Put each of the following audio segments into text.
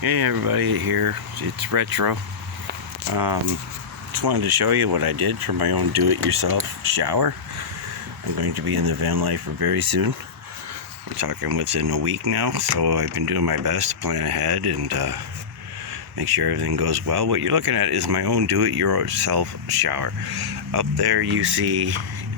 Hey everybody, here it's Retro. Just wanted to show you what I did for my own do-it-yourself shower. I'm going to be in the Vanlife very soon. We're talking within a week now, so I've been doing my best to plan ahead and make sure everything goes well. What you're looking at is my own do-it-yourself shower. Up there you see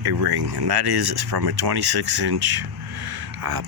a ring, and that is from a 26-inch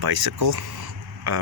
bicycle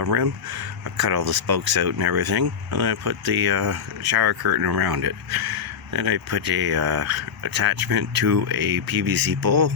rim. I cut all the spokes out and everything, and then I put the shower curtain around it. Then I put a attachment to a PVC pole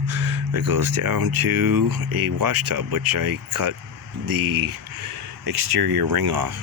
that goes down to a wash tub, which I cut the exterior ring off.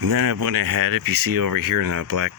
And then I went ahead, if you see over here in that black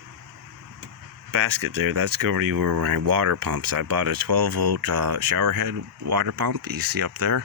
basket there, that's going to be where my water pumps. I bought a 12-volt shower head water pump you see up there.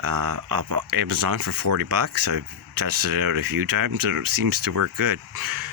Off Amazon for $40. I've tested it out a few times and it seems to work good.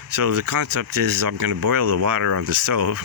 So the concept is I'm going to boil the water on the stove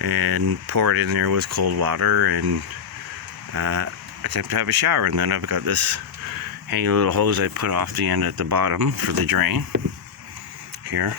and pour it in there with cold water and attempt to have a shower. And then I've got this hanging little hose I put off the end at the bottom for the drain here.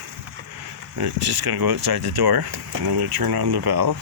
It's just going to go outside the door, and I'm going to turn on the valve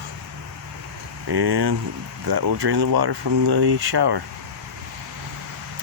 and that will drain the water from the shower.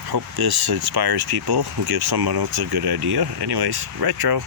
Hope this inspires people and gives someone else a good idea. Anyways, Retro,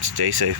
stay safe.